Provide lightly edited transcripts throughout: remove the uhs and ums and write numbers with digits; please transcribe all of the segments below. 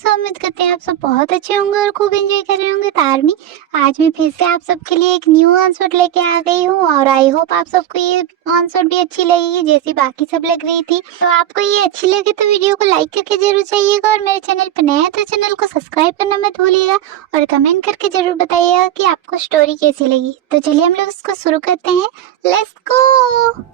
सब उम्मीद करते हैं आप सब बहुत अच्छे होंगे और खूब एंजॉय कर रहे होंगे। तो आर्मी आज मैं फिर से आप सबके लिए एक न्यू आंसर लेके आ गई हूँ और आई होप आप सबको ये आंसर भी अच्छी लगेगी जैसी बाकी सब लग रही थी। तो आपको ये अच्छी लगे तो वीडियो को लाइक करके जरूर जाइएगा और मेरे चैनल पर नया है तो चैनल को सब्सक्राइब करना मत भूलिएगा और कमेंट करके जरूर बताइएगा कि आपको स्टोरी कैसी लगी। तो चलिए हम लोग इसको शुरू करते हैं। Let's go.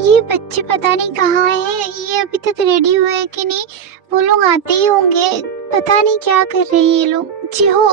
ये बच्चे पता नहीं कहाँ हैं, ये अभी तक रेडी हुए कि नहीं। वो लोग आते ही होंगे, पता नहीं क्या कर रहे हैं ये लोग। चिहो,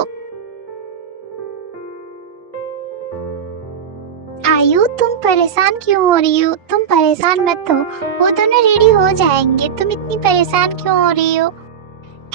आयु तुम परेशान क्यों हो रही हो? तुम परेशान मत हो, वो दोनों रेडी हो जाएंगे। तुम इतनी परेशान क्यों हो रही हो?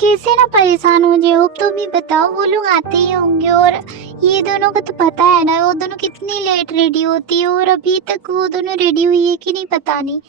कैसे ना परेशान हो जाओ, तुम ही बताओ। वो लोग आते ही होंगे और ये दोनों को तो पता है ना वो दोनों कितनी लेट रेडी होती है और अभी तक वो दोनों रेडी हुई है कि नहीं पता नहीं।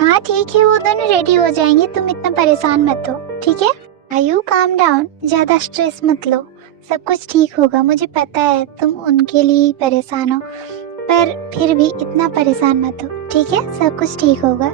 हाँ ठीक है, वो दोनों रेडी हो जाएंगे, तुम इतना परेशान मत हो, ठीक है। आयु काम डाउन, ज्यादा स्ट्रेस मत लो, सब कुछ ठीक होगा। मुझे पता है तुम उनके लिए ही परेशान हो, पर फिर भी इतना परेशान मत हो, ठीक है। सब कुछ ठीक होगा।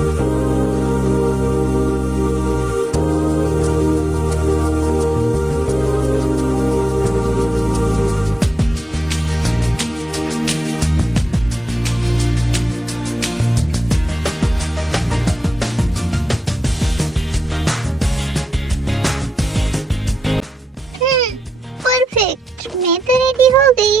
परफेक्ट, मैं तो रेडी हो गई।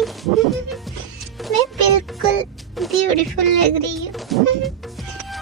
मैं बिल्कुल ब्यूटीफुल लग रही हूँ।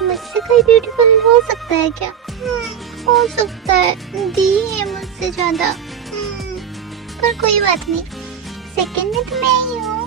मुझसे कोई ब्यूटीफुल हो सकता है क्या? हो सकता है, दी है मुझसे ज्यादा। पर कोई बात नहीं, सेकंड में तो मैं ही हूँ।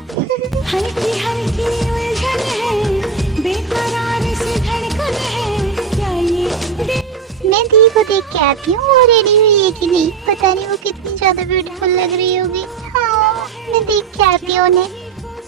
हल्की हल्की उलझन है, बेकरार सी धड़कन है, क्या ये मैं दी को देख के आती हूँ, वो रेडी हुई है कि नहीं। पता नहीं वो कितनी ज्यादा ब्यूटीफुल लग रही होगी। हाँ, मैं देख के आती हूँ उन्हें।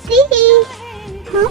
दी, हाँ?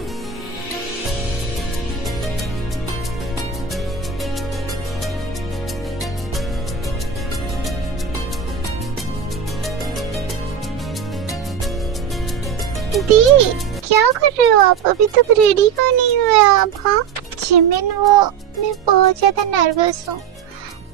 दी, क्या कर रहे हो आप? अभी तक रेडी क्यों नहीं हुए आप? हाँ जिमिन, वो मैं बहुत ज्यादा नर्वस हूँ,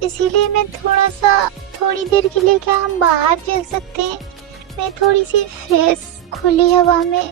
इसीलिए मैं थोड़ी देर के लिए क्या हम बाहर चल सकते हैं? मैं थोड़ी सी फ्रेश खुली हवा में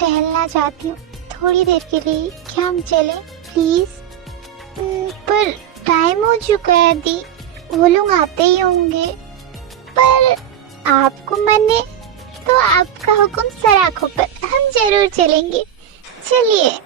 टहलना चाहती हूँ थोड़ी देर के लिए। क्या हम चलें प्लीज? पर टाइम हो चुका है दी, वो लोग आते ही होंगे। पर आपको मने तो आपका हुक्म सर आंखों पर, हम जरूर चलेंगे। चलिए।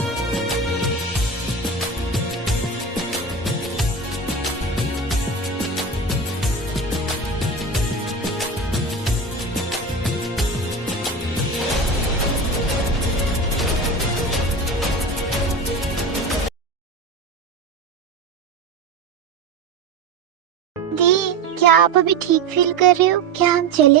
दी, क्या आप अभी ठीक फील कर रहे हो? क्या हम चले?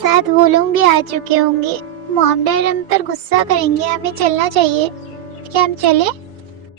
शायद वो लोग भी आ चुके होंगे। मॉम डैड हम पर गुस्सा करेंगे, हमें चलना चाहिए। क्या हम चले?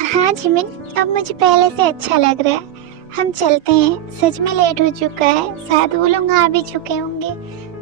हाँ जिमिन, अब मुझे पहले से अच्छा लग रहा है। हम चलते हैं, सच में लेट हो चुका है, शायद वो लोग आ भी चुके होंगे।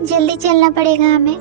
जल्दी चलना पड़ेगा हमें।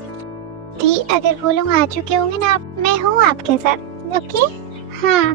दी, अगर वो लोग आ चुके होंगे ना, मैं हूँ आपके साथ, ओके? हाँ,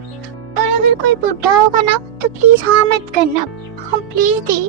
और अगर कोई बुढ़ा होगा ना तो प्लीज हाँ मत करना। हाँ प्लीज दी,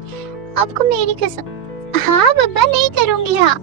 आपको मेरी कसम। हाँ बाबा, नहीं करूँगी। हाँ,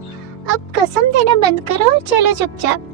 अब कसम देना बंद करो और चलो चुपचाप।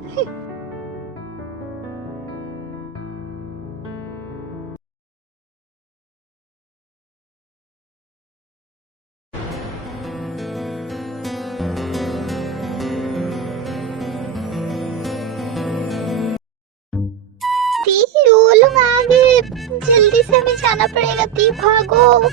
दी, वो लोग आ गए, जल्दी से हमें जाना पड़ेगा। दी भागो।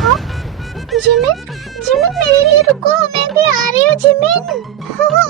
हाँ जिमिन, जिमिन मेरे लिए रुको, मैं भी आ रही हूँ जिमिन। हाँ हाँ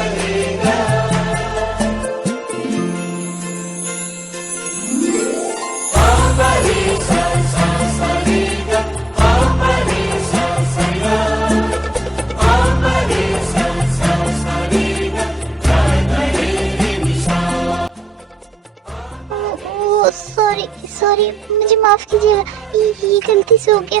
सॉरी सॉरी, मुझे माफ कीजिएगा, ये गलती से हो गया।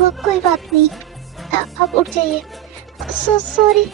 कोई बात नहीं, आप उठ जाइए। सॉरी।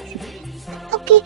ओके,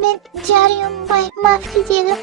मैं जा रही हूँ, बाय, माफ कीजिएगा।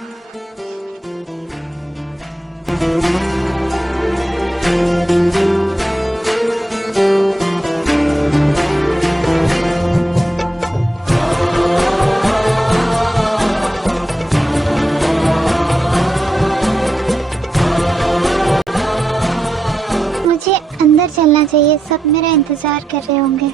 मुझे अंदर चलना चाहिए, सब मेरा इंतजार कर रहे होंगे।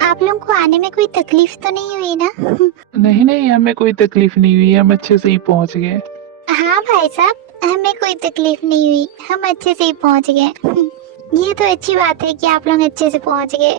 आप लोगों को आने में कोई तकलीफ तो नहीं हुई ना? नहीं नहीं, हमें कोई तकलीफ नहीं हुई, हम अच्छे से ही पहुंच गए। हाँ भाई साहब, हमें कोई तकलीफ नहीं हुई, हम अच्छे से ही पहुंच गए। ये तो अच्छी बात है कि आप लोग अच्छे से पहुंच गए।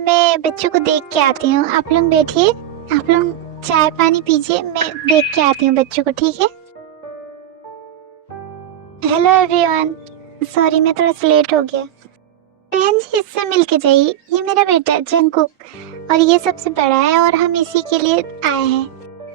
मैं बच्चों को देख के आती हूँ, आप लोग बैठिए, आप लोग चाय पानी पीजिए, मैं देख के आती हूँ बच्चों को, ठीक है? हेलो एवरीवन, सॉरी मैं थोड़ा सा लेट हो गया। बहन जी, इससे मिलके जाइए, ये मेरा बेटा जंकुक, और ये सबसे बड़ा है और हम इसी के लिए आए हैं।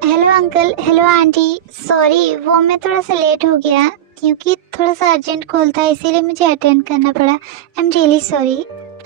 Hello uncle, hello aunty, sorry वो मैं थोड़ा सा लेट हो गया क्योंकि थोड़ा सा अर्जेंट कॉल था, इसीलिए मुझे अटेंड करना पड़ा। आई एम रियली सॉरी,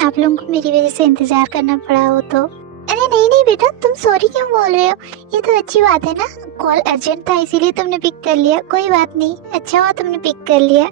आप लोगों को मेरी वजह से इंतजार करना पड़ा हो तो। अरे नहीं नहीं बेटा, तुम सॉरी क्यों बोल रहे हो? ये तो अच्छी बात है ना, कॉल अर्जेंट था इसीलिए तुमने पिक कर लिया, कोई बात नहीं, अच्छा हुआ तुमने पिक कर लिया।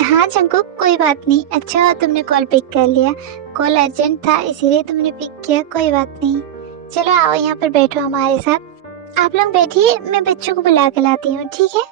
हाँ जंकुक, कोई बात नहीं, अच्छा हुआ तुमने कॉल पिक कर लिया, कॉल अर्जेंट था इसीलिए तुमने पिक किया, कोई बात नहीं। चलो आओ यहाँ पर बैठो हमारे साथ, आप लोग बैठिए, मैं बच्चों को बुला के लाती हूँ, ठीक है?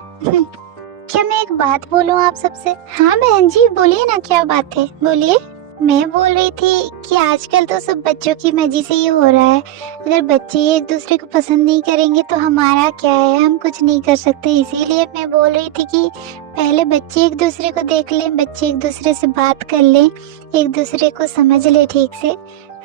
क्या मैं एक बात बोलूँ आप सबसे? हाँ बहन जी बोलिए ना, क्या बात है, बोलिए। मैं बोल रही थी कि आजकल तो सब बच्चों की मर्जी से ही हो रहा है, अगर बच्चे एक दूसरे को पसंद नहीं करेंगे तो हमारा क्या है, हम कुछ नहीं कर सकते। इसीलिए मैं बोल रही थी कि पहले बच्चे एक दूसरे को देख लें, बच्चे एक दूसरे से बात कर लें, एक दूसरे को समझ ले ठीक से,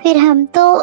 फिर हम तो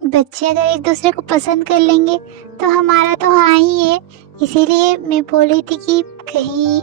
बच्चे अगर एक दूसरे को पसंद कर लेंगे तो हमारा तो हाँ ही है। इसीलिए मैं बोल रही थी कि कहीं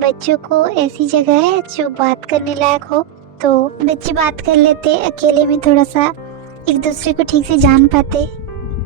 बच्चों को ऐसी जगह है जो बात करने लायक हो तो बच्चे बात कर लेते, अकेले में थोड़ा सा एक दूसरे को ठीक से जान पाते।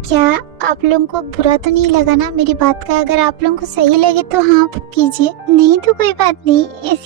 क्या आप लोगों को बुरा तो नहीं लगा ना मेरी बात का? अगर आप लोगों को सही लगे तो हाँ कीजिए, नहीं तो कोई बात नहीं।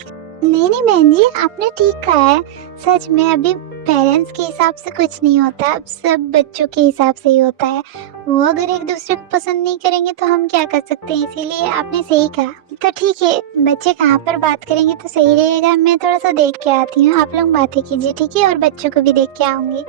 नहीं नहीं बहन जी, आपने ठीक कहा है, सच में अभी पेरेंट्स के हिसाब से कुछ नहीं होता, अब सब बच्चों के हिसाब से ही होता है। वो अगर एक दूसरे को पसंद नहीं करेंगे तो हम क्या कर सकते हैं, इसीलिए आपने सही कहा। तो ठीक है, बच्चे कहाँ पर बात करेंगे तो सही रहेगा, मैं थोड़ा सा देख के आती हूँ, आप लोग बातें कीजिए ठीक है, और बच्चों को भी देख के आऊंगी।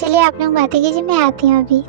चलिए आप लोग बातें कीजिए, मैं आती हूँ अभी।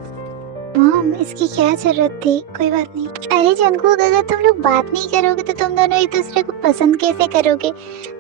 मॉम, इसकी क्या जरूरत थी, कोई बात नहीं। अरे जंकुक, अगर तुम लोग बात नहीं करोगे तो तुम दोनों एक दूसरे को पसंद कैसे करोगे?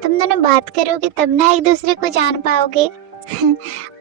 तुम दोनों बात करोगे तब ना एक दूसरे को जान पाओगे।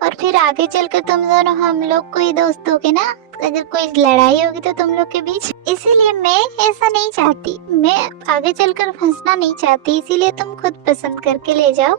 और फिर आगे चलकर तुम दोनों हम लोग को ही दोस्त होगे ना, अगर कोई लड़ाई होगी तो तुम लोग के बीच। इसीलिए मैं ऐसा नहीं चाहती, मैं आगे चलकर फंसना नहीं चाहती, इसीलिए तुम खुद पसंद करके ले जाओ।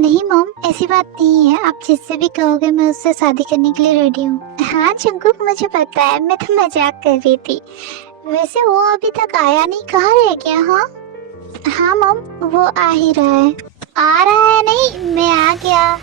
नहीं मॉम, ऐसी बात नहीं है, आप जिससे भी कहोगे मैं उससे शादी करने के लिए रेडी हूँ। हाँ जंकुक, मुझे पता है, मैं तो मजाक कर रही थी। वैसे वो अभी तक आया नहीं, कहाँ रह गया? हाँ मॉम, वो आ ही रहा है। आ रहा है नहीं, मैं आ गया।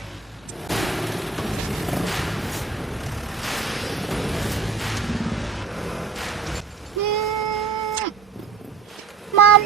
मॉम,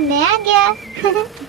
मैं आ गया।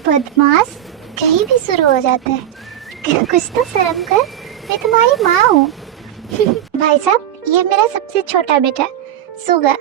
बदमाश, कहीं भी शुरू हो जाता है, कुछ तो शर्म कर, मैं तुम्हारी माँ हूँ। भाई साहब, ये मेरा सबसे छोटा बेटा सुगा।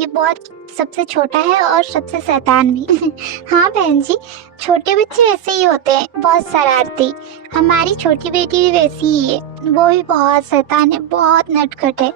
ये बहुत सबसे छोटा है और सबसे शैतान भी। हाँ बहन जी, छोटे बच्चे वैसे ही होते हैं, बहुत शरारती। हमारी छोटी बेटी भी वैसी ही है, वो भी बहुत शैतान है, बहुत नटखट है,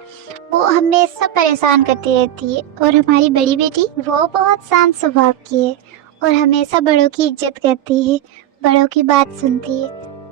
वो हमेशा परेशान करती रहती है। और हमारी बड़ी बेटी, वो बहुत शांत स्वभाव की है और हमेशा बड़ों की इज्जत करती है, बड़ों की बात सुनती है।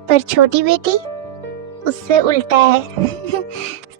पर छोटी बेटी उससे उल्टा है।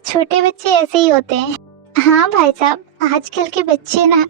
छोटे बच्चे ऐसे ही होते हैं। हाँ भाई साहब, आजकल के बच्चे ना।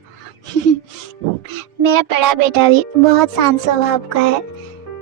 मेरा बड़ा बेटा भी बहुत शांत स्वभाव का है,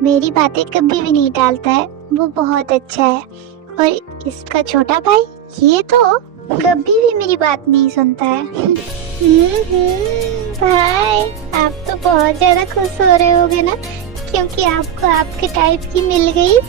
मेरी बातें कभी भी नहीं टालता है, वो बहुत अच्छा है। और इसका छोटा भाई, ये तो कभी भी मेरी बात नहीं सुनता है। भाई, आप तो बहुत ज्यादा खुश हो रहे होगे ना, क्योंकि आपको आपके टाइप की मिल गई।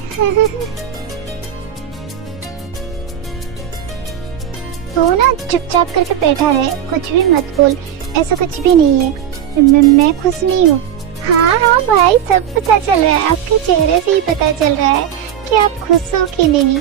तो ना चुपचाप करके बैठा रहे, कुछ भी मत बोल, ऐसा कुछ भी नहीं है। मैं खुश नहीं हूँ। हाँ भाई, सब पता चल रहा है, आपके चेहरे से ही पता चल रहा है कि आप खुश हो कि नहीं।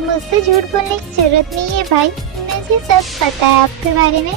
मुझसे झूठ बोलने की जरूरत नहीं है भाई, मुझे सब पता है आपके बारे में।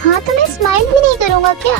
हाँ तो मैं स्माइल भी नहीं करूँगा क्या?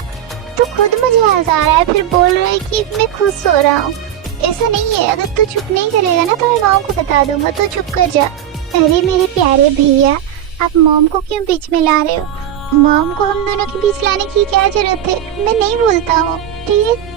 तो खुद मुझे हंसा रहा है, फिर बोल रहा है कि मैं खुश हो रहा हूँ। ऐसा नहीं है, अगर तू चुप नहीं करेगा ना तो मैं गाँव को बता दूंगा, तो चुप कर जा। अरे मेरे प्यारे भैया, आप मॉम को क्यों बीच में ला रहे हो? मॉम को हम दोनों के बीच लाने की क्या जरूरत है? मैं नहीं बोलता हूँ, ठीक है?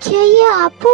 क्या ये आप हो?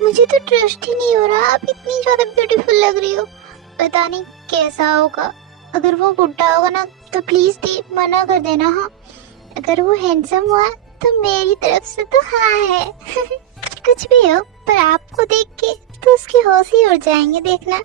मुझे तो ट्रस्ट ही नहीं हो रहा, आप इतनी ज्यादा ब्यूटीफुल लग रही हो। पता नहीं कैसा होगा, अगर वो बुढ़ा होगा ना तो प्लीज दी मना कर देना। हाँ, अगर वो हैंडसम हुआ तो मेरी तरफ से तो हाँ है। कुछ भी हो, पर आपको देख के तो उसके होश ही उड़ जाएंगे, देखना।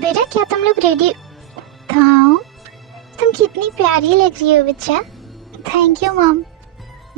बेटा, क्या तुम लोग रेडी? हाँ, तुम कितनी प्यारी लग रही हो बच्चा। Thank you mom.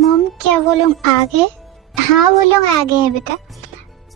मॉम, क्या वो लोग आ गए? हाँ, वो लोग आ गए हैं बेटा।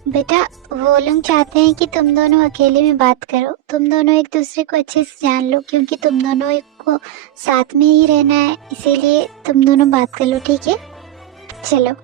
बेटा, वो लोग चाहते हैं कि तुम दोनों अकेले में बात करो, तुम दोनों एक दूसरे को अच्छे से जान लो, क्योंकि तुम दोनों एक को साथ में ही रहना है, इसीलिए तुम दोनों बात कर लो, ठीक है? चलो।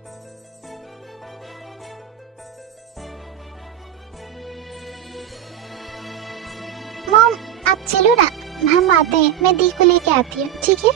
मॉम, आप चलो ना, हम आते हैं, मैं दी को लेके आती हूँ, ठीक है?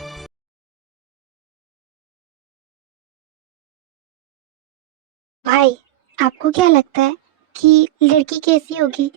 भाई, आपको क्या लगता है कि लड़की कैसी होगी?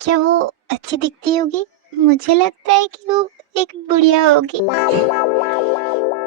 क्या वो अच्छी दिखती होगी? मुझे लगता है कि वो एक बुढ़िया होगी।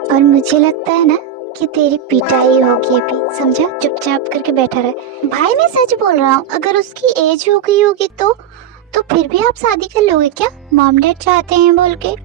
और मुझे लगता है ना कि तेरी पिटाई होगी अभी, समझा? चुपचाप करके बैठा रहे। भाई, मैं सच बोल रहा हूँ, अगर उसकी एज हो गई होगी तो फिर भी आप शादी कर लोगे क्या? मॉम डैड चाहते हैं बोल के।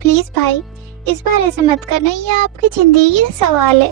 प्लीज भाई, इस बार ऐसे मत करना, ये आपकी जिंदगी का सवाल है।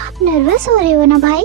आप नर्वस हो रहे हो ना भाई?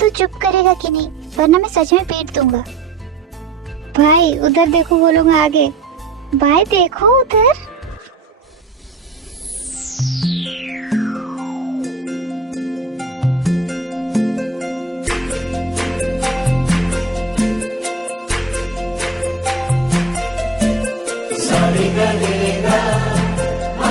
तो चुप करेगा कि नहीं, वरना मैं सच में पीट दूंगा। भाई, उधर देखो, वो लोग आ गए। भाई देखो उधर।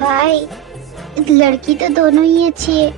भाई, लड़की तो दोनों ही अच्छी है।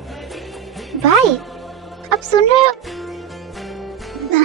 भाई, अब सुन रहे हो?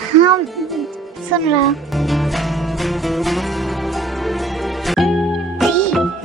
हाँ, सुन रहा।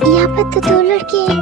यहाँ पर तो दो लड़के हैं,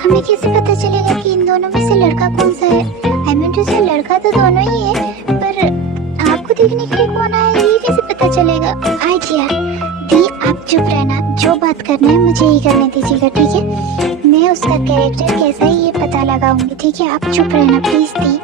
हमें कैसे पता चलेगा कि इन दोनों में से लड़का कौन सा है? आई मीन टू से लड़का देखा तो दोनों ही है, पर आपको देखने के लिए कौन आया ये कैसे पता चलेगा? आइडिया दी, आप चुप रहना, जो बात करना है मुझे ही करने दीजिएगा, ठीक है? मैं उसका कैरेक्टर कैसा है ये पता लगाऊंगी, ठीक है? आप चुप रहना प्लीज दी।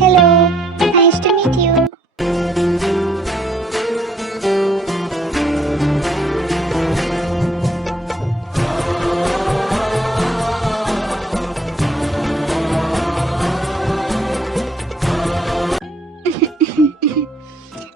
Hello, nice to meet you.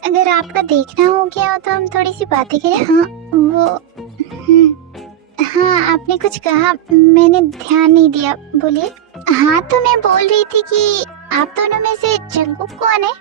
अगर आपका देखना हो गया हो तो हम थोड़ी सी बातें करें। हाँ वो हाँ आपने कुछ कहा, मैंने ध्यान नहीं दिया, बोलिए। हाँ तो मैं बोल रही थी कि आप दोनों में से जंगकुक कौन है?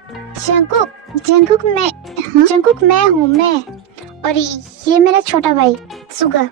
जंगकुक मैं। हाँ? जंगकुक मैं हूँ, मैं। और ये मेरा छोटा भाई सुगा,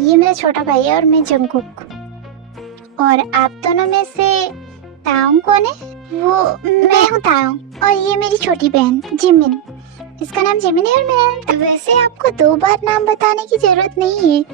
ये मेरा छोटा भाई है और मैं जंगकुक। और आप दोनों में से ताओंग कौन है? वो मैं हूँ ताओंग, और ये मेरी छोटी बहन जिमिन। इसका नाम जिमिन है और मेरा नाम। वैसे आपको 2 बार नाम बताने की जरूरत नहीं है,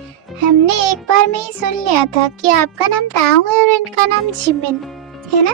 हमने एक बार में ही सुन लिया था कि आपका नाम ताओंग है और इनका नाम जिमिन है ना?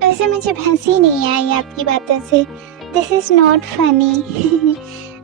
वैसे मुझे हंसी नहीं आई आपकी बातों से। This is not funny.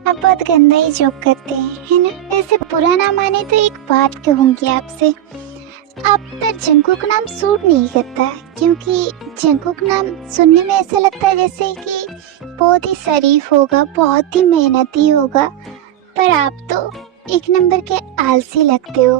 आप बहुत गंदा ही जोक करते हैं, है ना? वैसे बुरा ना माने तो एक बात कहूँगी आपसे, आप पर जंगकुक नाम सूट नहीं करता, क्योंकि जंगकुक नाम सुनने में ऐसा लगता है जैसे कि बहुत ही शरीफ होगा, बहुत ही मेहनती होगा, पर आप तो एक नंबर के आलसी लगते हो।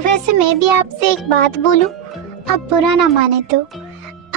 वैसे मैं भी आपसे एक बात बोलूं, आप बुरा ना माने तो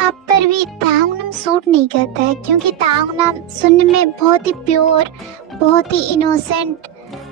आप पर भी ताओंग नाम सूट नहीं करता है, क्योंकि ताओंग नाम सुनने में बहुत ही प्योर, बहुत ही इनोसेंट,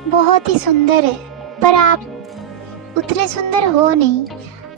बहुत ही सुंदर है, पर आप उतने सुंदर हो नहीं,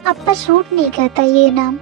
आप पर सूट नहीं करता ये नाम।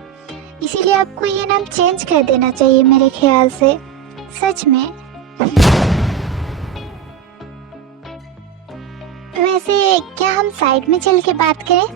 इसीलिए आपको ये नाम चेंज कर देना चाहिए मेरे ख्याल से, सच में। वैसे क्या हम साइड में चल के बात करें?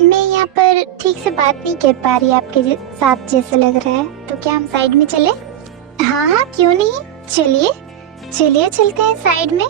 मैं यहाँ पर ठीक से बात नहीं कर पा रही आपके साथ जैसा लग रहा है, तो क्या हम साइड में चले? हाँ हाँ क्यों नहीं, चलिए चलिए चलते हैं साइड में।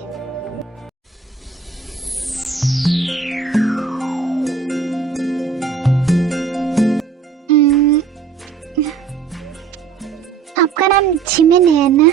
आपका नाम जिमिन है ना?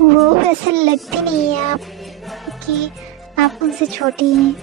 वो वैसे लगती नहीं है आप कि आप उनसे छोटी हैं।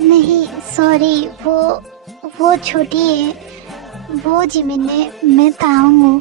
नहीं सॉरी, वो छोटी है, वो जिमिन है, मैं ताओंग हूँ।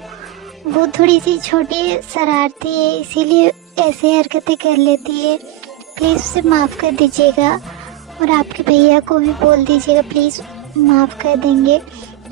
वो थोड़ी सी छोटी शरारती है, इसीलिए ऐसे हरकतें कर लेती है। प्लीज़ उसे माफ़ कर दीजिएगा, और आपके भैया को भी बोल दीजिएगा प्लीज़, माफ़ कर देंगे,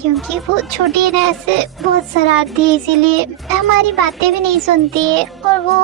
क्योंकि वो छोटी है ना, ऐसे बहुत शरारती है, इसीलिए हमारी बातें भी नहीं सुनती है। और वो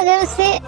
अगर उसे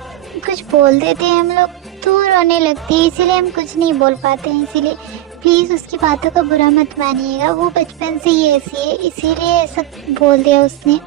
कुछ बोल देते हैं हम लोग तो रोने लगती है, इसीलिए हम कुछ नहीं बोल पाते हैं। इसीलिए प्लीज़ उसकी बातों का बुरा मत मानिएगा, वो बचपन से ही ऐसी है, इसीलिए ऐसा बोल दिया उसने।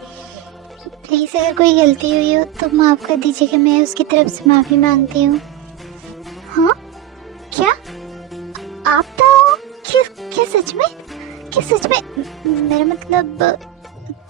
प्लीज़ अगर कोई गलती हुई हो तो माफ़ कर दीजिएगा, मैं उसकी तरफ से माफ़ी मांगती हूँ। हाँ क्या आप तो क्या सच में? क्या सच में? मेरा मतलब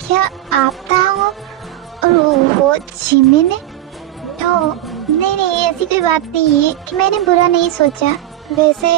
क्या आप ताओ और वो जिमिन है? ओह नहीं ऐसी कोई बात नहीं है, कि मैंने बुरा नहीं सोचा। वैसे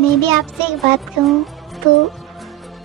मैं भी आपसे एक बात कहूँ तो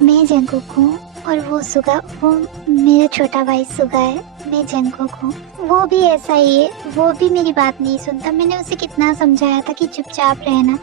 मैं जंगकुक हूँ और वो सुगा, वो मेरा छोटा भाई सुगा है, मैं जंगकुक हूँ। वो भी ऐसा ही है, वो भी मेरी बात नहीं सुनता। मैंने उसे कितना समझाया था कि चुपचाप रहना,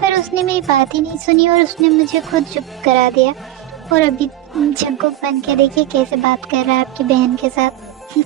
पर उसने मेरी बात ही नहीं सुनी और उसने मुझे खुद चुप करा दिया। और अभी जंगकुक बन के देखिए कैसे बात कर रहा है आपकी बहन के साथ।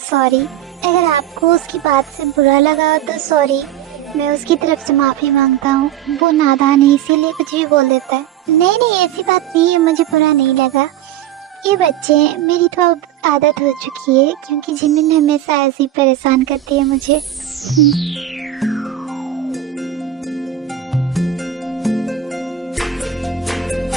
सॉरी, अगर आपको उसकी बात से बुरा लगा तो सॉरी, मैं उसकी तरफ से माफ़ी मांगता हूँ। वो नादान है इसीलिए कुछ भी बोल देता है। नहीं ऐसी बात नहीं है, मुझे बुरा नहीं लगा। ये बच्चे हैं, मेरी तो अब आदत हो चुकी है, क्योंकि जिमिन हमेशा ऐसे ही परेशान करती है मुझे।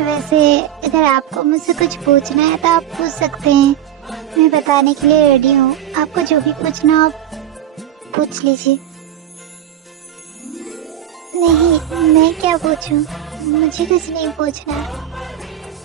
वैसे अगर आपको मुझसे कुछ पूछना है तो आप पूछ सकते हैं, मैं बताने के लिए रेडी हूँ। आपको जो भी पूछना हो आप पूछ लीजिए। नहीं मैं क्या पूछूं? मुझे कुछ नहीं पूछना।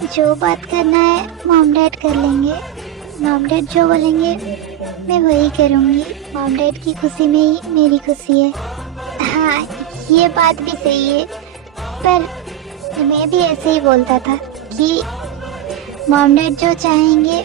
जो बात करना है मॉम डैड कर लेंगे। मॉम डैड जो बोलेंगे मैं वही करूँगी। मॉम डैड की खुशी में ही मेरी खुशी है। हाँ, ये बात भी सही है, पर मैं भी ऐसे ही बोलता था कि मॉम डैड जो चाहेंगे,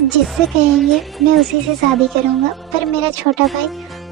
जिससे कहेंगे मैं उसी से शादी करूँगा। पर मेरा छोटा भाई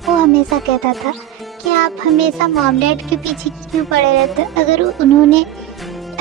वो हमेशा कहता था कि आप हमेशा मॉम डैड के पीछे क्यों पड़े रहते। अगर उन्होंने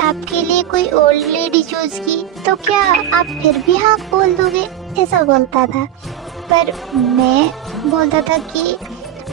आपके लिए कोई ओल्ड लेडी चूज की तो क्या आप फिर भी हाँ बोल दोगे, ऐसा बोलता था। पर मैं बोलता था कि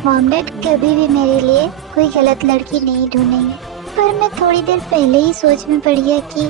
मॉम डैड कभी भी मेरे लिए कोई गलत लड़की नहीं ढूंढेंगे। पर मैं थोड़ी देर पहले ही सोच में पड़ गया कि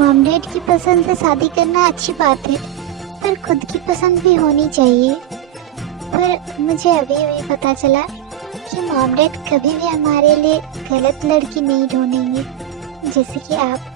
मॉम डैड की पसंद से शादी करना अच्छी बात है, पर खुद की पसंद भी होनी चाहिए। पर मुझे अभी अभी पता चला कि मॉम डैड कभी भी हमारे लिए गलत लड़की नहीं ढूंढेंगे, जैसे कि आप।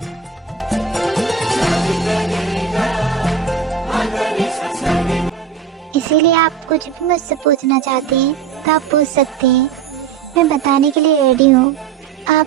इसीलिए आप कुछ भी मुझसे पूछना चाहते हैं तो आप पूछ सकते हैं, मैं बताने के लिए रेडी हूँ। आप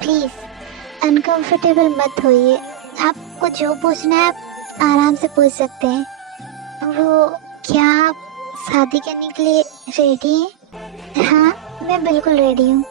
प्लीज़ अनकंफर्टेबल मत होइए। आपको जो पूछना है आप आराम से पूछ सकते हैं। वो क्या आप शादी करने के लिए रेडी हैं? हाँ, मैं बिल्कुल रेडी हूँ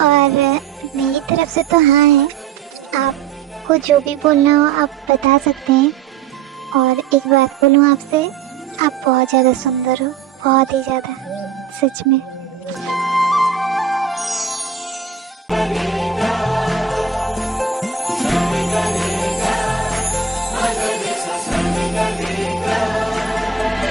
और मेरी तरफ से तो हाँ है। आपको जो भी बोलना हो आप बता सकते हैं। और एक बात बोलूँ आपसे, आप बहुत ज़्यादा सुंदर हो, बहुत ही ज़्यादा, सच में।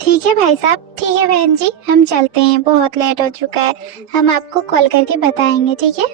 ठीक है भाई साहब, ठीक है बहन जी, हम चलते हैं, बहुत लेट हो चुका है। हम आपको कॉल करके बताएंगे, ठीक है?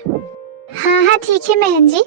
हाँ हाँ ठीक है बहन जी,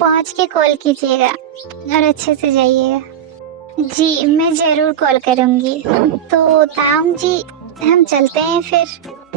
पहुँच के कॉल कीजिएगा और अच्छे से जाइएगा। जी मैं ज़रूर कॉल करूँगी। तो ताऊं जी हम चलते हैं फिर।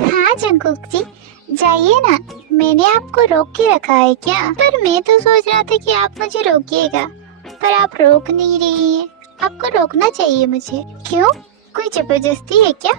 हाँ जंकुक जी जाइए ना, मैंने आपको रोक के रखा है क्या? पर मैं तो सोच रहा था कि आप मुझे रोकिएगा, पर आप रोक नहीं रही हैं। आपको रोकना चाहिए मुझे। क्यों, कोई जबरदस्ती है क्या?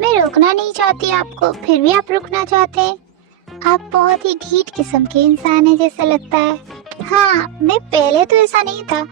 मैं रोकना नहीं चाहती आपको, फिर भी आप रुकना चाहते हैं। आप बहुत ही ढीठ किस्म के इंसान है जैसा लगता है। हाँ, मैं पहले तो ऐसा नहीं था,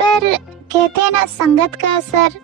पर कहते हैं ना संगत का असर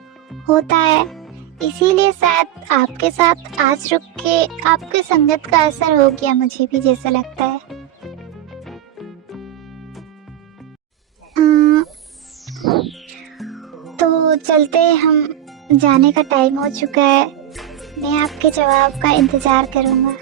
होता है, इसीलिए शायद आपके साथ आज रुक के आपके संगत का असर हो गया, मुझे भी जैसा लगता है। तो चलते, हम जाने का टाइम हो चुका है। मैं आपके जवाब का इंतजार करूंगा।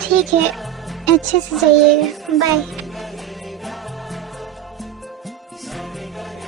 ठीक है, अच्छे से जाइएगा, बाय।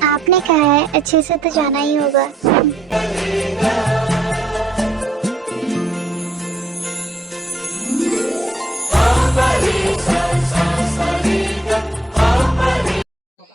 आपने कहा है अच्छे से तो जाना ही होगा।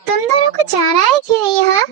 तुम दोनों को जाना है कि नहीं? यहाँ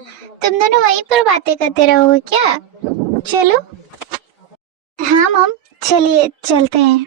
तुम दोनों वहीं पर बातें करते रहोगे क्या? चलो। हाँ मम, चलिए चलते हैं।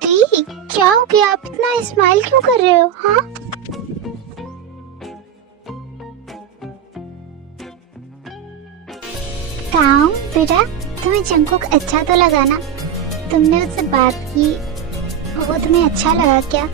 दी, क्या हो गया? आप इतना स्माइल क्यों कर रहे हो? हाँ ताऊ बेटा, तुम्हें जंकुक अच्छा तो लगा ना? तुमने उससे बात की, वो तुम्हें अच्छा लगा क्या?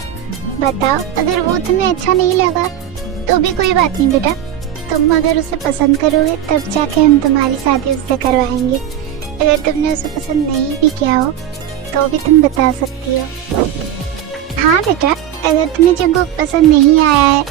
बताओ, अगर वो तुम्हें अच्छा नहीं लगा तो भी कोई बात नहीं बेटा, तुम अगर उसे पसंद करोगे तब जाके हम तुम्हारी शादी उससे करवाएंगे। अगर तुमने उसे पसंद नहीं भी किया हो तो भी तुम बता सकती हो। हाँ बेटा, अगर तुम्हें जंकुक पसंद नहीं आया है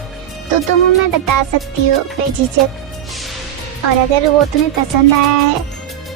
तो तुम हमें बता सकती हो बेझिझक, और अगर वो तुम्हें पसंद आया है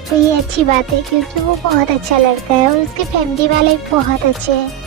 तो ये अच्छी बात है, क्योंकि वो बहुत अच्छा लड़का है और उसके फैमिली वाले बहुत अच्छे हैं।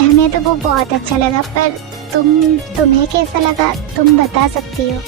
हमें तो वो बहुत अच्छा लगा, पर तुम्हें कैसा लगा तुम बता सकती हो।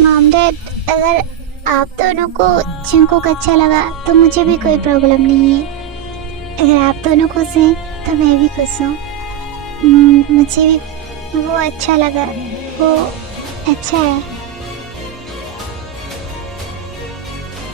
मॉम डैड, अगर आप दोनों को जंकुक अच्छा लगा तो मुझे भी कोई प्रॉब्लम नहीं है। अगर आप दोनों खुश हैं तो मैं भी खुश हूँ। मुझे भी वो अच्छा लगा, वो अच्छा है।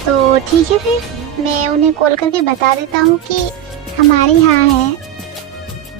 तो ठीक है, फिर मैं उन्हें कॉल करके बता देता हूँ कि हमारे यहाँ है।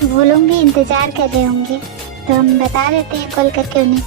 वो लोग भी इंतजार कर रहे होंगे, तो हम बता देते हैं कॉल करके उन्हें।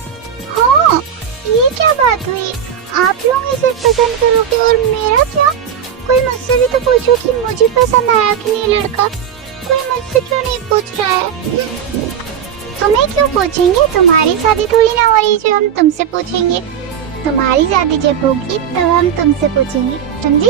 हाँ, ये क्या बात हुई? आप लोग इसे पसंद करोगे और मेरा क्या? कोई मुझसे भी तो पूछो कि मुझे पसंद आया कि नहीं लड़का। कोई मुझसे क्यों नहीं पूछ रहा है? तुम्हें क्यों पूछेंगे? तुम्हारी शादी थोड़ी ना हो रही जो हम तुमसे पूछेंगे। तुम्हारी शादी जब होगी तब हम तुमसे पूछेंगे, समझी?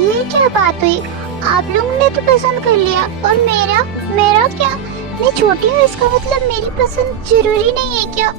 ये क्या बात हुई? आप लोगों ने तो पसंद कर लिया और मेरा क्या? मैं छोटी हूँ, इसका मतलब मेरी पसंद जरूरी नहीं है क्या?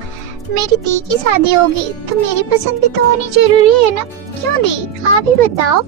मेरी दी की शादी होगी तो मेरी पसंद भी तो होनी जरूरी है ना? क्यों दी? आप ही बताओ।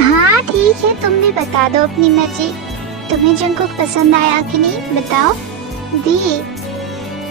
हाँ ठीक है, तुम भी बता दो अपनी मर्जी। तुम्हें जंकुक पसंद आया कि नहीं बताओ। दी,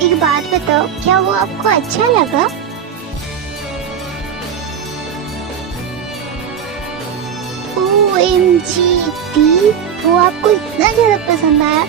एक बात बताओ, क्या वो आपको अच्छा लगा? OMG दी, वो आपको इतना ज्यादा पसंद आया?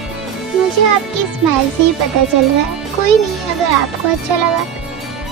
मुझे आपकी स्माइल से ही पता चल रहा है। कोई नहीं, अगर आपको अच्छा लगा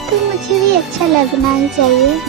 तो मुझे भी अच्छा लगना ही चाहिए।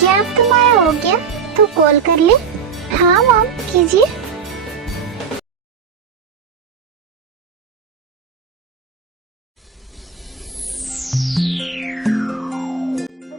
क्या अब तुम्हारा हो गया? तो कॉल कर ले। हाँ मॉम, कीजिए।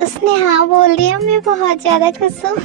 उसने हाँ बोल दिया। मैं बहुत ज्यादा खुश हूँ।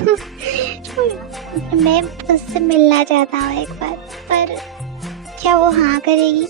मैं उससे मिलना चाहता हूँ एक बार, पर क्या वो हाँ करेगी?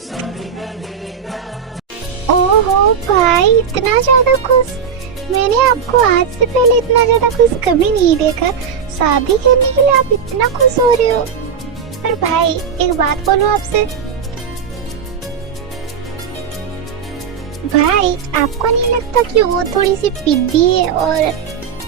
ओहो भाई, इतना ज्यादा खुश? मैंने आपको आज से पहले इतना ज्यादा खुश कभी नहीं देखा। शादी करने के लिए आप इतना खुश हो रहे हो? पर भाई एक बात बोलूं आपसे, भाई आपको नहीं लगता कि वो थोड़ी सी पिद्दी है और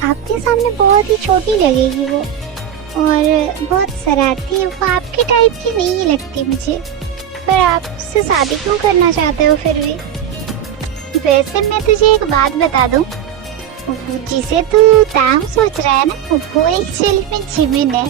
आपके सामने बहुत ही छोटी लगेगी वो, और बहुत शरारती है वो? आपके टाइप की नहीं लगती मुझे। पर आप उससे शादी क्यों करना चाहते हो फिर भी? वैसे मैं तुझे एक बात बता दूं, जिसे तू तांग सोच रहा है ना, वो एक्चुअली में जिमिन है,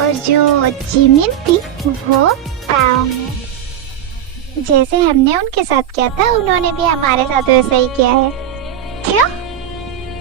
और जो जिमिन थी वो तांग है। जैसे हमने उनके साथ किया था, उन्होंने भी हमारे साथ वैसा ही किया है।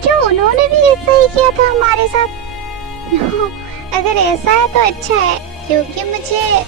क्यों उन्होंने भी ऐसा ही किया था हमारे साथ? अगर ऐसा है तो अच्छा है, क्योंकि मुझे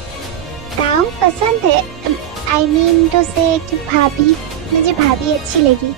तांग पसंद है। I mean to say कि भाभी, मुझे भाभी अच्छी लगी।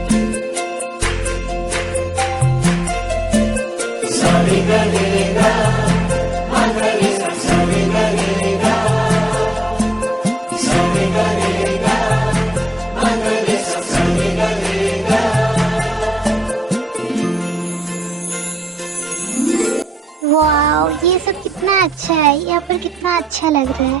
वाओ, ये सब कितना अच्छा है। यहाँ पर कितना अच्छा लग रहा है।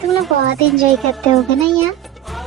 तुम लोग बहुत एंजॉय करते होगे ना यहाँ?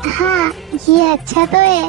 हाँ, ये अच्छा तो है,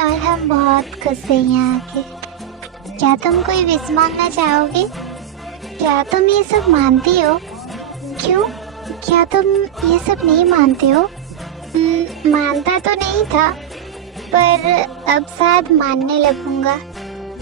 और हम बहुत खुश हैं यहाँ आके। क्या तुम कोई विश मांगना चाहोगे? क्या तुम ये सब मानती हो? क्यों, क्या तुम ये सब नहीं मानते हो? मानता तो नहीं था, पर अब शायद मानने लगूंगा,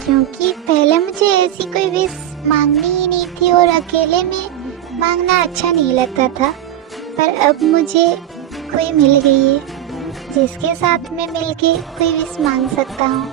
क्योंकि पहले मुझे ऐसी कोई विश मांगनी ही नहीं थी और अकेले में मांगना अच्छा नहीं लगता था। पर अब मुझे कोई मिल गई है जिसके साथ मैं मिलके कोई विश मांग सकता हूँ,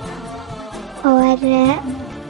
और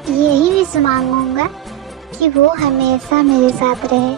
यही विश मांगूंगा कि वो हमेशा मेरे साथ रहे।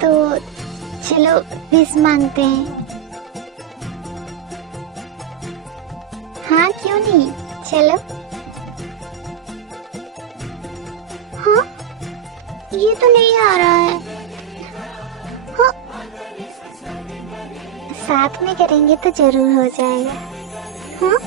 तो चलो विश मांगते हैं। हाँ क्यों नहीं, चलो। हाँ, ये तो नहीं आ रहा है। हाँ, साथ में करेंगे तो जरूर हो जाएगा। हाँ,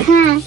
हाँ।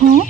हैं?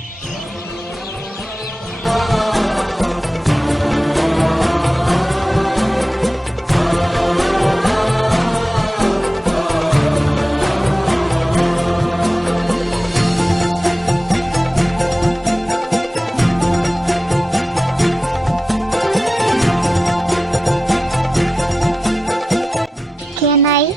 Can I?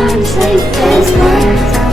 I'm safe as words are.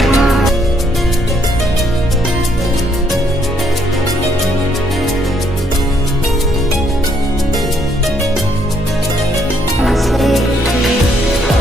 I'm safe.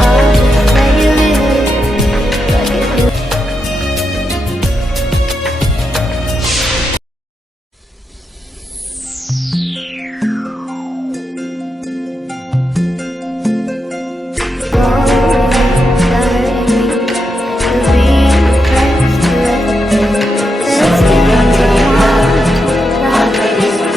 I'll just regulate it.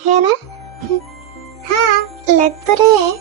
है ना? हाँ, लग तो रहे हैं,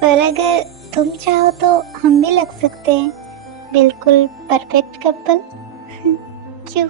पर अगर तुम चाहो तो हम भी लग सकते हैं, बिल्कुल परफेक्ट कपल। क्यों?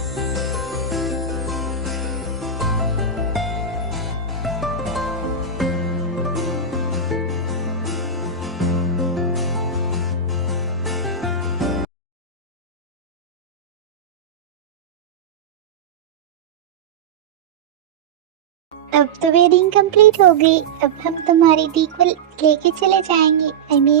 अब तो वेडिंग कंप्लीट हो गई। अब हम तुम्हारी दी को लेके चले जाएंगे।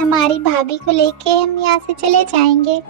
हमारी भाभी को लेके हम यहाँ से चले जाएंगे।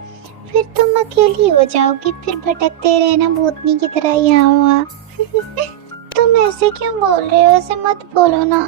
फिर तुम अकेली हो जाओगी, फिर भटकते रहना भूतनी की तरह यहाँ वहाँ। तुम ऐसे क्यों बोल रहे हो? ऐसे मत बोलो ना।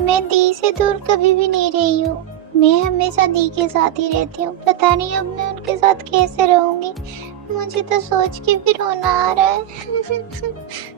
मैं दी से दूर कभी भी नहीं रही हूँ। मैं हमेशा दी के साथ ही रहती हूँ। पता नहीं अब मैं उनके साथ कैसे रहूंगी। मुझे तो सोच के भी रोना आ रहा है।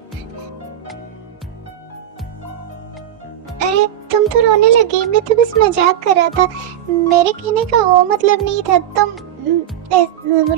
अरे तुम तो रोने लगी। मैं तो बस मजाक कर रहा था। मेरे कहने का वो मतलब नहीं था। तुम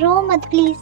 रो मत प्लीज।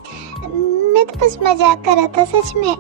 मैं तो बस मजाक कर रहा था, सच में।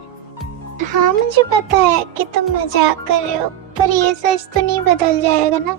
हाँ मुझे पता है कि तुम मजाक कर रहे हो, पर ये सच तो नहीं बदल जाएगा ना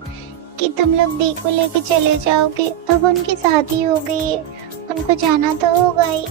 कि तुम लोग दी को लेके चले जाओगे। अब उनकी शादी हो गई है, उनको जाना तो होगा ही।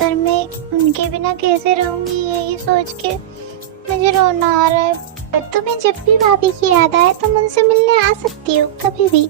पर मैं उनके बिना कैसे रहूंगी, यही सोच के मुझे रोना आ रहा है। तुम्हें जब भी भाभी की याद आए तुम उनसे मिलने आ सकती हो कभी भी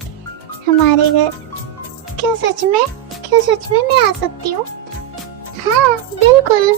हमारे घर। क्या सच में? क्या सच में मैं आ सकती हूँ? हाँ बिल्कुल।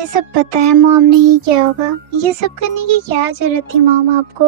ये सब पता है मॉम ने ही किया होगा। ये सब करने की क्या जरूरत थी मॉम आपको?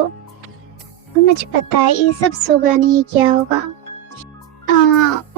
मुझे पता है ये सब सुगा ने ही किया होगा।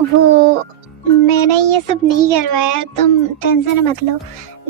वो मैंने ये सब नहीं करवाया, तुम टेंशन मत लो।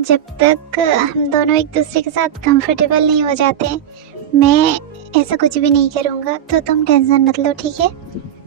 जब तक हम दोनों एक दूसरे के साथ कंफर्टेबल नहीं हो जाते मैं ऐसा कुछ भी नहीं करूँगा, तो तुम टेंशन मत लो, ठीक है?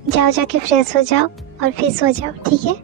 जाओ जाके फ्रेश हो जाओ और फिर सो जाओ, ठीक है?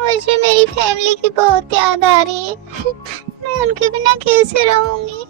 मुझे मेरी फैमिली की बहुत याद आ रही है। मैं उनके बिना कैसे रहूंगी?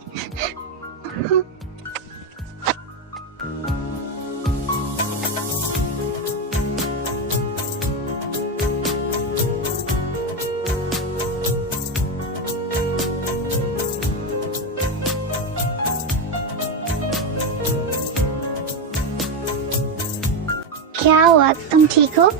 क्या हुआ, तुम ठीक हो?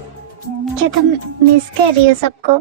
क्या तुम मिस कर रही हो सबको?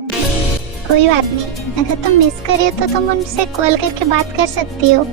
कोई बात नहीं, अगर तुम मिस कर रही हो तो तुम उनसे कॉल करके बात कर सकती हो।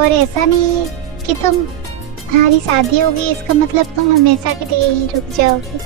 और ऐसा नहीं कि तुम्हारी शादी होगी इसका मतलब तुम हमेशा के लिए ही रुक जाओगी।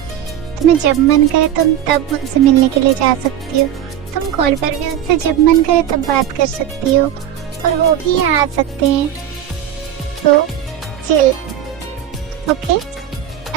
तुम्हें जब मन करे तुम तब उनसे मिलने के लिए जा सकती हो। तुम कॉल पर भी उनसे जब मन करे तब बात कर सकती हो, और वो भी यहाँ आ सकते हैं। तो चिल, ओके?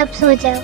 अब सो जाओ।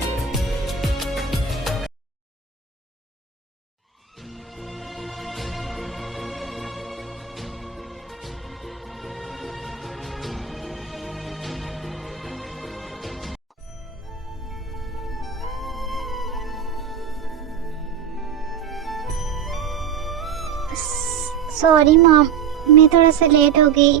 सॉरी मॉम, मैं थोड़ा सा लेट हो गई।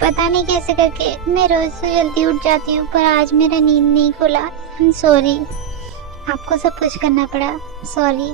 पता नहीं कैसे करके मैं रोज से जल्दी उठ जाती हूँ, पर आज मेरा नींद नहीं खुला। सॉरी, आपको सब कुछ करना पड़ा, सॉरी।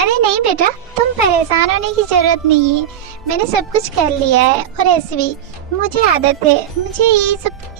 अरे नहीं बेटा, तुम परेशान होने की जरूरत नहीं है, मैंने सब कुछ कर लिया है। और ऐसे भी मुझे आदत है, मुझे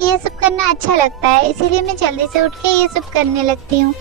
ये सब करना अच्छा लगता है, इसीलिए मैं जल्दी से उठ के ये सब करने लगती हूँ।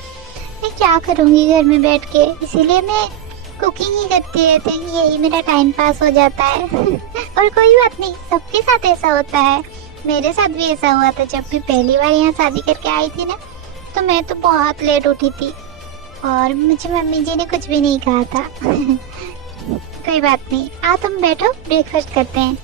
मैं क्या करूँगी घर में बैठ के, इसीलिए मैं कुकिंग ही करती रहती हूँ, यही मेरा टाइम पास हो जाता है। और कोई बात नहीं, सबके साथ ऐसा होता है। मेरे साथ भी ऐसा हुआ था जब मैं पहली बार यहाँ शादी करके आई थी ना, तो मैं तो बहुत लेट उठी थी और मुझे मम्मी जी ने कुछ भी नहीं कहा था। कोई बात नहीं, आओ तुम बैठो, ब्रेकफास्ट करते हैं।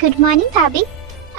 गुड मॉर्निंग भाभी,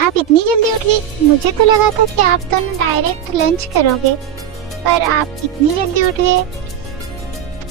आप इतनी जल्दी उठ गई? मुझे तो लगा था कि आप दोनों डायरेक्ट लंच करोगे, पर आप इतनी जल्दी उठ गए।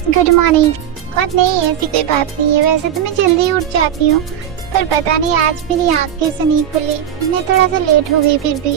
Good morning. और नहीं, ऐसी कोई बात नहीं है, वैसे तो मैं जल्दी उठ जाती हूँ, पर पता नहीं आज मेरी आँख कैसे नहीं खुली, मैं थोड़ा सा लेट हो गई। फिर भी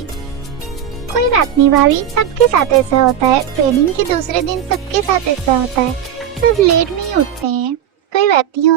कोई बात नहीं भाभी, सबके साथ ऐसा होता है, ट्रेनिंग के दूसरे दिन सबके साथ ऐसा होता है, सब लेट में ही उठते हैं। कोई बात नहीं,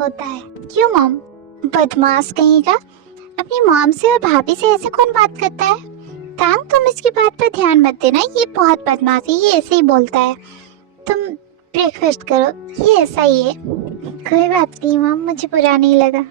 होता है। क्यों मॉम? बदमाश कहीं का, अपनी मॉम से और भाभी से ऐसे कौन बात करता है? तांग, तुम इसकी बात पर ध्यान मत देना, ये बहुत बदमाश है, ये ऐसे ही बोलता है। तुम ब्रेकफास्ट करो, ये ऐसा ही है। कोई बात नहीं मॉम, मुझे बुरा नहीं लगा।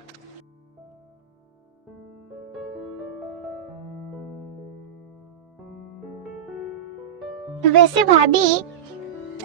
वैसे भाभी,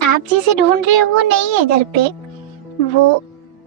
आप जिसे ढूंढ रहे हो वो नहीं है घर पे, वो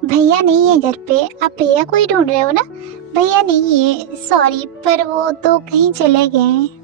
भैया नहीं है घर पे। आप भैया को ही ढूंढ रहे हो ना? भैया नहीं है, सॉरी, पर वो तो कहीं चले गए हैं।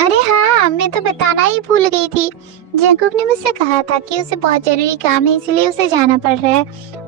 अरे हाँ, मैं तो बताना ही भूल गई थी। जंकुक ने मुझसे कहा था कि उसे बहुत जरूरी काम है, इसलिए उसे जाना पड़ रहा है,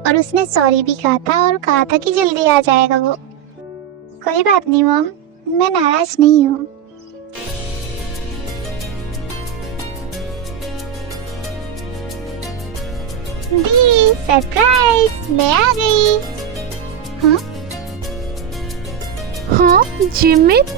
और उसने सॉरी भी कहा था और कहा था कि जल्दी आ जाएगा वो। कोई बात नहीं मॉम, मैं नाराज नहीं हूँ। दी सरप्राइज, मैं आ गई। हाँ हाँ जिमित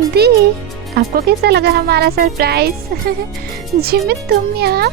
दी, आपको कैसा लगा हमारा सरप्राइज? जिमित तुम यहाँ?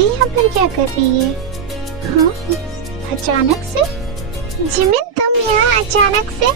दीदी यहाँ पर क्या कर रही है? हाँ, अचानक से? जिमिन तुम यहाँ अचानक से?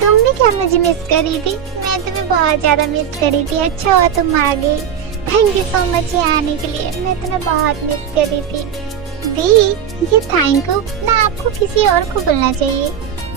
तुम भी क्या मुझे मिस कर रही थी? मैं तुम्हें बहुत ज्यादा मिस कर रही थी। अच्छा हुआ तुम आ गई। थैंक यू सो मच यहाँ आने के लिए। मैं तुम्हें बहुत मिस कर रही थी। दी, ये थैंक यू ना आपको किसी और को बोलना चाहिए।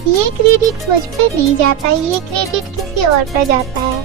ये क्रेडिट मुझ पर नहीं जाता, ये क्रेडिट किसी और पर जाता है,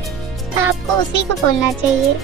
तो आपको उसी को बोलना चाहिए।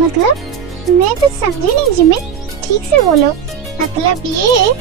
मतलब मैं कुछ समझी नहीं जिमिन, ठीक से बोलो। मतलब ये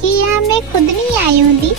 कि यहाँ मैं खुद नहीं आई हूँ दी,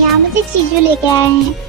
यहाँ मुझे चीजू लेके आए हैं।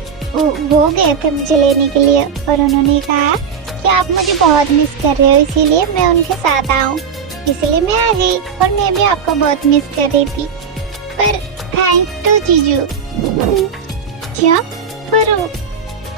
वो गए थे मुझे लेने के लिए और उन्होंने कहा कि आप मुझे बहुत मिस कर रहे हो, इसीलिए मैं उनके साथ आऊँ। इसलिए मैं आ गई और मैं भी आपको बहुत मिस कर रही थी। पर थैंक टू जीजू। क्या? पर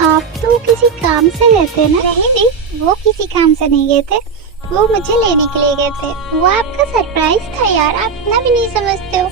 आप तो किसी काम से गए थे ना? नहीं दी, वो किसी काम से नहीं गए थे, वो मुझे लेने के लिए गए थे। वो आपका सरप्राइज था यार, आप इतना भी नहीं समझते हो।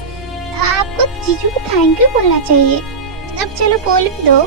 आपको जीजू को थैंक यू बोलना चाहिए। अब चलो बोल भी दो।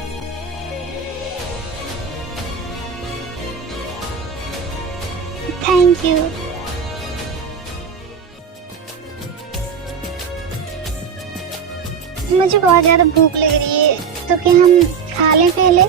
Thank you. मुझे बहुत ज्यादा भूख लग रही है, तो क्या हम खा लें पहले?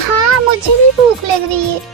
हाँ, मुझे भी भूख लग रही है।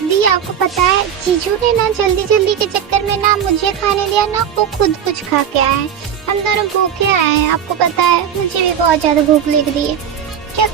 दी, आपको पता है जीजू ने ना जल्दी जल्दी के चक्कर में ना मुझे खाने दिया ना वो खुद कुछ खा के आए। हम दोनों भूखे आए हैं, आपको पता है। मुझे भी बहुत ज्यादा भूख लग रही है। क्या?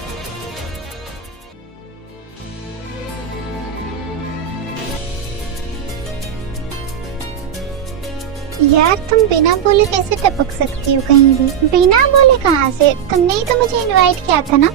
यार तुम बिना बोले कैसे टपक सकती हो कहीं भी? बिना बोले कहाँ से? तुमने ही तो मुझे इनवाइट किया था ना,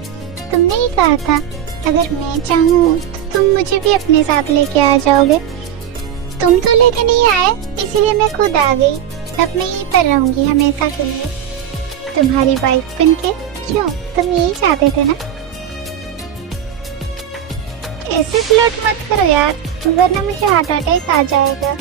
तुमने ही कहा था अगर मैं चाहूँ तो तुम मुझे भी अपने साथ लेके आ जाओगे। तुम तो लेके नहीं आए, इसीलिए मैं खुद आ गई। अब मैं यहीं पर रहूंगी हमेशा के लिए, तुम्हारी वाइफ बनके। क्यों, तुम यही चाहते थे ना? ऐसे फ्लर्ट मत करो यार, वरना मुझे हार्ट अटैक आ जाएगा।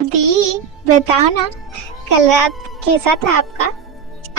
दी, बताओ ना, कल रात कैसा था आपका?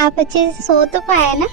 आप अच्छे से सो तो पाए ना,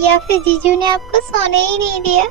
या फिर जीजू ने आपको सोने ही नहीं दिया?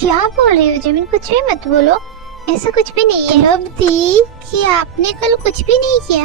क्या बोल रही हो जिमिन? कुछ भी मत बोलो, ऐसा कुछ भी नहीं है। अब दी कि आपने कल कुछ भी नहीं किया।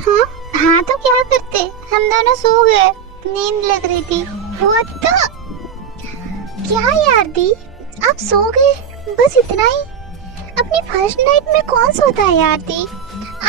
हाँ हाँ, तो क्या करते? हम दोनों सो गए, नींद लग रही थी। वो तो क्या यार दी, आप सो गए बस इतना ही? अपनी फर्स्ट नाइट में कौन सोता है यार दी?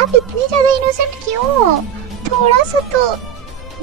आप इतनी ज्यादा इनोसेंट क्यों हो? थोड़ा सा तो।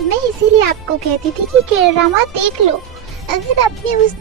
मैं इसीलिए आपको कहती थी कि ड्रामा देख लो। अगर आपने उस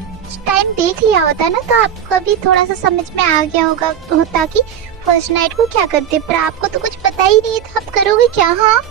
टाइम देख लिया होता ना तो आपको भी थोड़ा सा समझ में आ गया होता कि फर्स्ट नाइट को क्या करते। पर आपको तो कुछ पता ही नहीं था, आप करोगे क्या? हाँ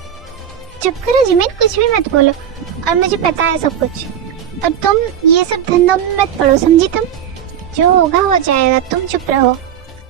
चुप करो जिमिन, कुछ भी मत बोलो। और मुझे पता है सब कुछ, और तुम ये सब धंधों में मत पड़ो, समझी? तुम जो होगा हो जाएगा, तुम चुप रहो।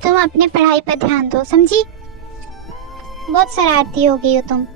तुम अपनी पढ़ाई पर ध्यान दो, समझी? बहुत शरारती हो गई हो तुम।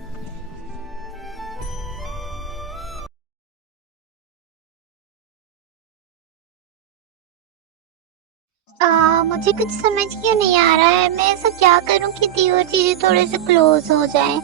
मुझे कुछ समझ क्यों नहीं आ रहा है। मैं ऐसा क्या करूं कि दी और चीजें थोड़े से क्लोज हो जाएं?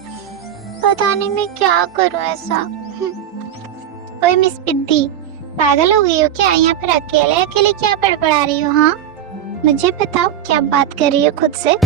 पता नहीं मैं क्या करूं ऐसा। ओए मिस पिद्दी, पागल हो गई हो क्या? यहाँ पर अकेले अकेले क्या बड़बड़ा रही हो? हाँ मुझे बताओ, क्या बात कर रही हो खुद से?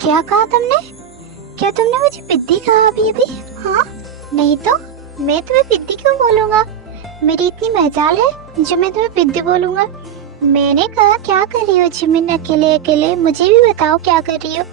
क्या कहा तुमने? क्या तुमने मुझे पिद्दी कहा अभी अभी? हाँ नहीं तो मैं तुम्हें पिद्दी क्यों बोलूंगा? मेरी इतनी मजाल है जो मैं तुम्हें पिद्दी बोलूंगा? मैंने कहा क्या कर रही हो जिमिन अकेले अकेले? मुझे भी बताओ क्या कर रही हो?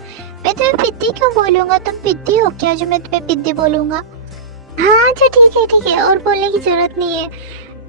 मैं तुम्हें पिद्दी क्यों बोलूंगा? तुम पिद्दी हो क्या जो मैं तुम्हें पिद्दी बोलूंगा? हाँ अच्छा ठीक है, और बोलने की जरूरत नहीं है।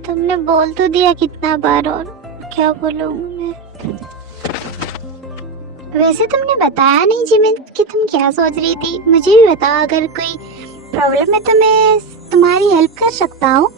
तुमने बोल तो दिया कितना बार, और क्या बोलूं मैं? वैसे तुमने बताया नहीं जिमिन कि तुम क्या सोच रही थी। मुझे भी बताओ, अगर कोई प्रॉब्लम है तो मैं तुम्हारी हेल्प कर सकता हूँ।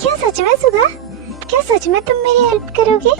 क्या सच में सुगा? क्या सच में तुम मेरी हेल्प करोगे?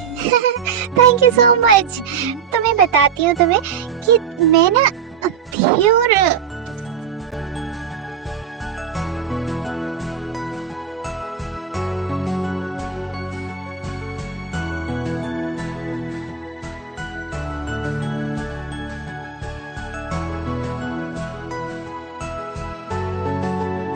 Thank you so much. तो मैं बताती हूँ तुम्हें कि मैं ना प्योर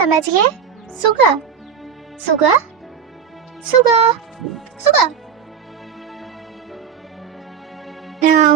समझ गए? सुगा सुगा सुगा सुगा।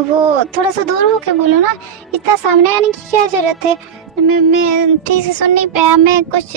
वो थोड़ा सा दूर होके बोलो ना, इतना सामने आने की क्या जरूरत है? मैं ठीक से सुन नहीं पाया, मैं कुछ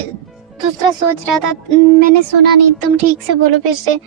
दूसरा सोच रहा था, मैंने सुना नहीं। तुम ठीक से बोलो फिर से।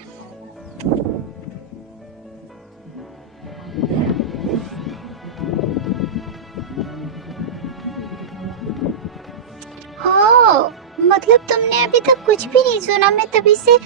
हाँ, मतलब तुमने अभी तक कुछ भी नहीं सुना, मैं तभी से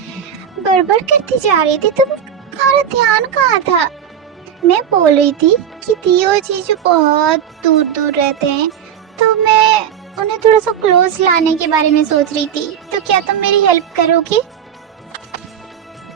बड़बड़ करती जा रही थी। तुम्हारा ध्यान कहाँ था? मैं बोल रही थी कि दियो जीजू बहुत दूर दूर रहते हैं, तो मैं उन्हें थोड़ा सा क्लोज लाने के बारे में सोच रही थी। तो क्या तुम मेरी हेल्प करोगी?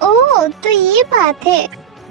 ओह, तो ये बात है।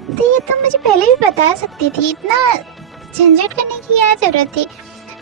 तो ये तुम मुझे पहले भी बता सकती थी, इतना झंझट करने की क्या जरूरत थी?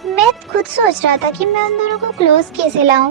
मैं खुद सोच रहा था कि मैं उन दोनों को क्लोज कैसे लाऊं।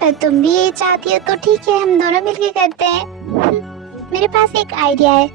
पर तुम भी ये चाहती हो तो ठीक है, हम दोनों मिलके करते हैं। मेरे पास एक आइडिया है।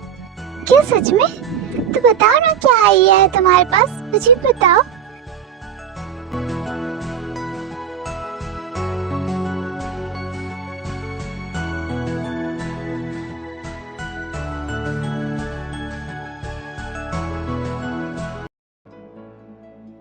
क्या सच में? तो बताओ ना, क्या आइडिया है तुम्हारे पास, मुझे बताओ।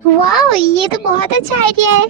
वाह, ये तो बहुत अच्छा आइडिया है।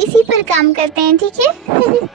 इसी पर काम करते हैं, ठीक है?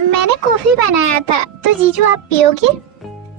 मैंने कॉफी बनाया था, तो जीजू आप पियोगे?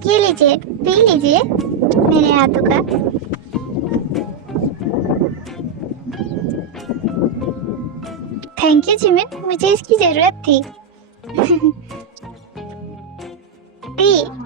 ये लीजिए, पी लीजिए मेरे हाथों का। थैंक यू जिमिन, मुझे इसकी जरूरत थी।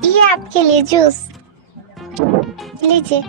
ये आपके लिए जूस, लीजिए।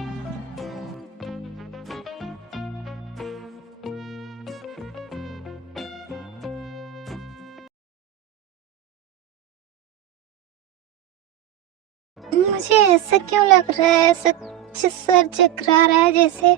मुझे ऐसा क्यों लग रहा है, सच सर चकरा रहा है जैसे,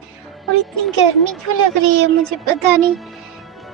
और इतनी गर्मी क्यों लग रही है? मुझे पता नहीं,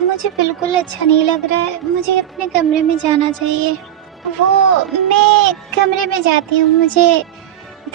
मुझे बिल्कुल अच्छा नहीं लग रहा है। मुझे अपने कमरे में जाना चाहिए। वो मैं कमरे में जाती हूँ, मुझे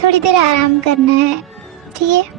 थोड़ी देर आराम करना है, ठीक है?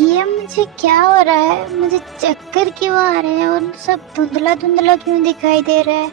ये मुझे क्या हो रहा है? मुझे चक्कर क्यों आ रहे हैं और सब धुंधला धुंधला क्यों दिखाई दे रहा है?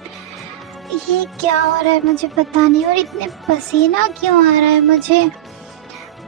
ये क्या हो रहा है मुझे पता नहीं, और इतने पसीना क्यों आ रहा है मुझे?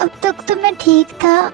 अब तक तो मैं ठीक था,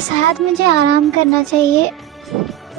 शायद मुझे आराम करना चाहिए।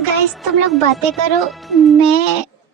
गाइस, तुम लोग बातें करो,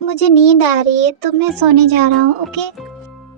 मुझे नींद आ रही है तो मैं सोने जा रहा हूँ। ओके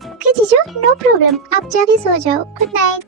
ओके जीजू, नो प्रॉब्लम, आप जाके सो जाओ। Good night.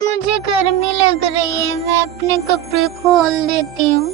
मुझे गर्मी लग रही है, मैं अपने कपड़े खोल देती हूँ।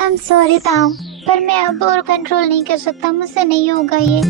आई एम सॉरी ताऊ, पर मैं अब और कंट्रोल नहीं कर सकता, मुझसे नहीं होगा ये।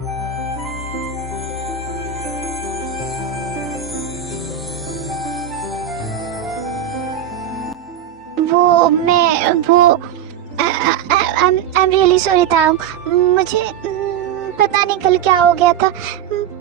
वो मैं वो आई एम रियली सॉरी ताऊ। मुझे पता नहीं कल क्या हो गया था।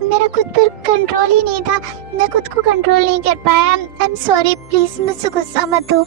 मेरा खुद पर कंट्रोल ही नहीं था। मैं खुद को कंट्रोल नहीं कर पाया। आई एम सॉरी, प्लीज मुझसे गुस्सा मत हो।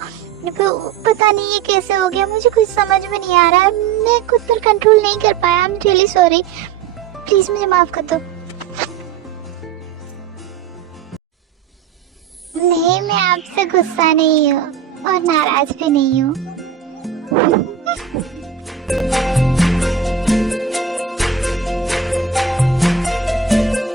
पता नहीं ये कैसे हो गया, मुझे कुछ समझ में नहीं आ रहा है। मैं खुद पर कंट्रोल नहीं कर पाया। I am really sorry, please मुझे माफ कर दो। नहीं, मैं आपसे गुस्सा नहीं हूँ और नाराज भी नहीं हूँ।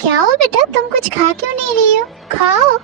क्या हो बेटा, तुम कुछ खा क्यों नहीं रही हो? खाओ।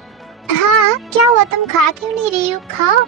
हाँ, क्या हुआ, तुम खा क्यों नहीं रही हो? खाओ,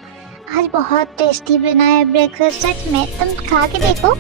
आज बहुत टेस्टी बना है ब्रेकफास्ट, सच में। तुम खा के देखो।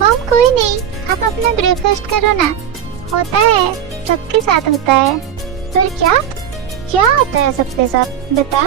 मॉम कोई नहीं, आप अपना ब्रेकफास्ट करो ना। होता है, सबके साथ होता है। फिर क्या क्या होता है सबके साथ, बता।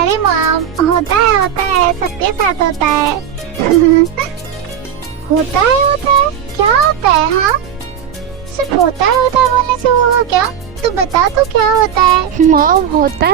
अरे मॉम, होता है सबके साथ होता है। होता है क्या होता है? हाँ, सिर्फ होता है बोलने से होगा क्या? तू बता तो क्या होता है? मॉम, होता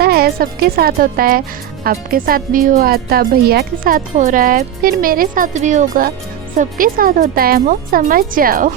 है सबके साथ होता है। आपके साथ भी हुआ था, भैया के साथ हो रहा है, फिर मेरे साथ भी होगा। सबके साथ होता है मॉम, समझ जाओ।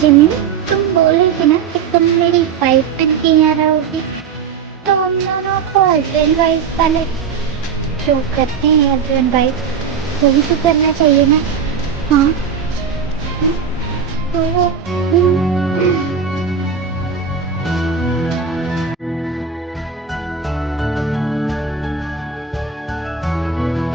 जिमी, तुम बोल रही थी ना कि तुम मेरी वाइफ बन के यहाँ रहोगी, तो हम दोनों को हस्बैंड वाइफ वाले जो करते हैं हस्बैंड वाइफ, वो भी तो करना चाहिए ना। हाँ, तो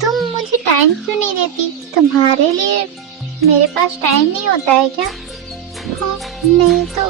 तुम मुझे टाइम क्यों नहीं देती? तुम्हारे लिए मेरे पास टाइम नहीं होता है क्या? हाँ, नहीं तो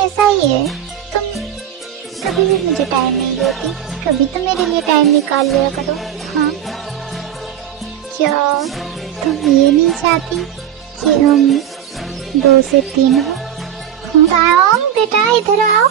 ऐसा ही है, तुम कभी भी मुझे टाइम नहीं देती। कभी तो मेरे लिए टाइम निकाल लिया करो। हाँ, क्या तुम ये नहीं चाहती कि हम 2 से 3 हो? आओ बेटा, इधर आओ।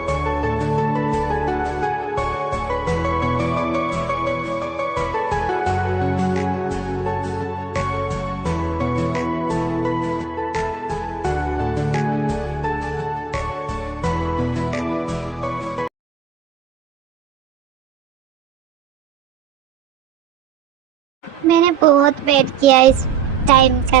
मैंने बहुत वेट किया इस टाइम का,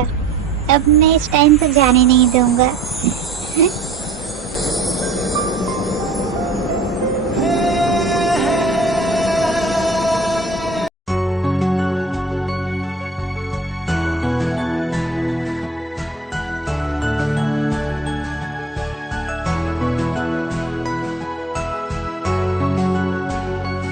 अब मैं इस टाइम को जाने नहीं दूंगा।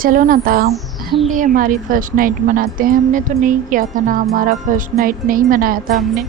चलो ना ताऊ, हम भी हमारी फर्स्ट नाइट मनाते हैं। हमने तो नहीं किया था ना, हमारा फर्स्ट नाइट नहीं मनाया था हमने,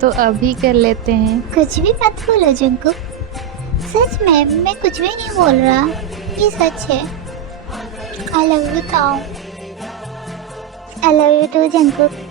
तो अभी कर लेते हैं। कुछ भी मत बोलो जंकुक, सच में मैं कुछ भी नहीं बोल रहा, ये सच है। आई love you Tae, I love you too Jungkook.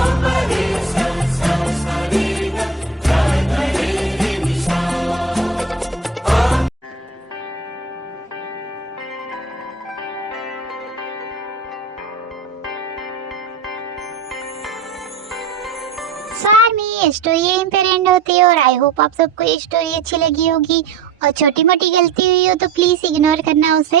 ये स्टोरी यहीं पर एंड होती है और आई होप आप सबको ये स्टोरी अच्छी लगी होगी। और छोटी मोटी गलती हुई हो तो प्लीज़ इग्नोर करना उसे,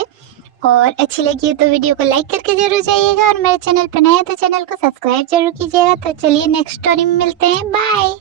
और अच्छी लगी हो तो वीडियो को लाइक करके जरूर जाइएगा, और मेरे चैनल पर नया तो चैनल को सब्सक्राइब जरूर कीजिएगा। तो चलिए नेक्स्ट स्टोरी में मिलते हैं, बाय।